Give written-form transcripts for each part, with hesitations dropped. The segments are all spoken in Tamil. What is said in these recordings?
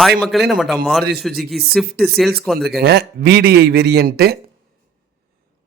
ஹாய் மக்களே, நம்மகிட்ட மாருதி சுஜுகி ஸ்விஃப்ட் சேல்ஸ்க்கு வந்திருக்கேங்க. VDI variant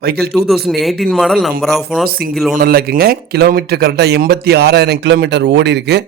vehicle 2018 model. Number of owner single ஓனரில் இருக்குங்க. கிலோமீட்டர் கரெக்டாக 86,000 கிலோமீட்டர் ஓடி இருக்குது.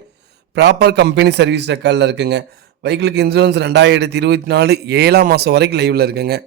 ப்ராப்பர் கம்பெனி சர்வீஸ் ரெக்கார்டில் இருக்குங்க. வெஹிக்கிளுக்கு இன்சூரன்ஸ் 2024 7ஆம் மாதம் வரைக்கும் லைவில் இருக்குங்க.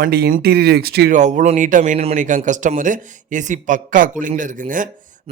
வண்டி இன்டீரியர் எக்ஸ்டீரியர் அவ்வளோ நீட்டாக மெயின்டைன் பண்ணியிருக்காங்க கஸ்டமரு. ஏசி பக்கா கூலிங்கில் இருக்குங்க.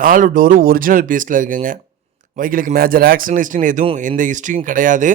4 டோரு ஒரிஜினல் பீஸில் இருக்குங்க. வெஹிக்கிளுக்கு மேஜர் ஆக்சிடென்ட் ஹிஸ்ட்ரின்னு எதுவும் எந்த ஹிஸ்ட்ரியும் கிடையாது.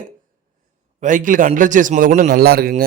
வெஹிக்கிளுக்கு அண்டர் சேஸ் முத கொண்டு நல்லா இருக்குங்க.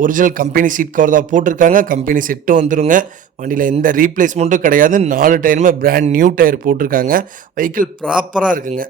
ஒரிஜினல் கம்பெனி சீட் கவர் தான் போட்டிருக்காங்க. கம்பெனி செட்டு வந்துடுங்க. வண்டியில் எந்த ரீப்ளேஸ்மெண்ட்டும் கிடையாது. 4 டயருமே பிராண்ட் நியூ டயர் போட்டிருக்காங்க. வெஹிக்கிள் ப்ராப்பராக இருக்குங்க.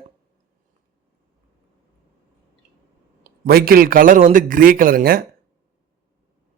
வெஹிக்கிள் கலர் வந்து கிரே கலருங்க.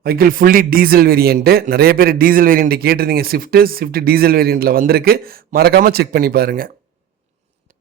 Vehicle fully diesel variant. நிறைய பேர் டீசல் வேரியண்ட்டு கேட்டிருந்தீங்க. ஸ்விஃப்ட் டீசல் வேரியண்ட்டில் வந்திருக்கு. மறக்காமல் செக் பண்ணி பாருங்கள்.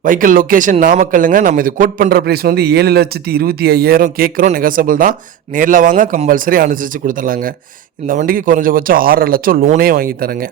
வெஹிக்கிள் லொக்கேஷன் நாமக்கல்லுங்க. நம்ம இது கோட் பண்ணுற ப்ரைஸ் வந்து 7,25,000 கேட்குறோம். நெகசபிள் தான். நேரில் வாங்க, கம்பல்சரி அனுசரித்து கொடுத்துடலாங்க. இந்த வண்டிக்கு குறைஞ்சபட்சம் 6.5 லட்சம் லோனே வாங்கி தரேங்க.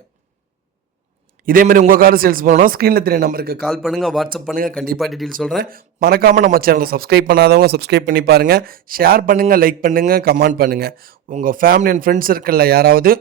இதேமாதிரி உங்கள் கார் சேல்ஸ் பண்ணணும், ஸ்க்ரீனில் தெரிய நம்பருக்கு கால் பண்ணுங்கள், வாட்ஸ்அப் பண்ணுங்கள். கண்டிப்பாக டீட்டெயில் சொல்கிறேன். மறக்காமல் நம்ம சேனலை சப்ஸ்கிரைப் பண்ணாதவங்க சப்ஸ்கிரைப் பண்ணி பாருங்கள். ஷேர் பண்ணுங்கள், லைக் பண்ணுங்கள், கமெண்ட் பண்ணுங்கள். உங்கள் ஃபேமிலி அண்ட் ஃப்ரெண்ட்ஸ் சர்க்கிளில் யாராவது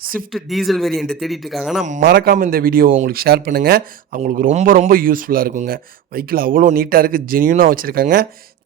ஸ்விஃப்ட் டீசல் வேரியண்ட்டை தேடிட்டு இருக்காங்கன்னா மறக்காமல் இந்த வீடியோவை உங்களுக்கு ஷேர் பண்ணுங்கள். அவங்களுக்கு ரொம்ப ரொம்ப யூஸ்ஃபுல்லாக இருக்குங்க. வெஹிக்கிள் அவ்வளோ நீட்டாக இருக்குது, ஜென்யூனாக வச்சுருக்காங்க.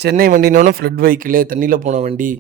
சென்னை வண்டினோன்னா ஃப்ளட் வெஹிக்கிள், தண்ணியில் போன வண்டி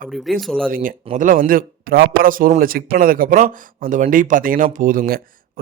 அப்படி இப்படின்னு சொல்லாதீங்க. முதல்ல வந்து ப்ராப்பராக ஷோரூமில் செக் பண்ணதுக்கப்புறம் அந்த வண்டி பார்த்தீங்கன்னா போதுங்க.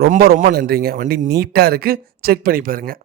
ரொம்ப ரொம்ப நன்றிங்க. வண்டி நீட்டாக இருக்குது, செக் பண்ணி பாருங்கள்.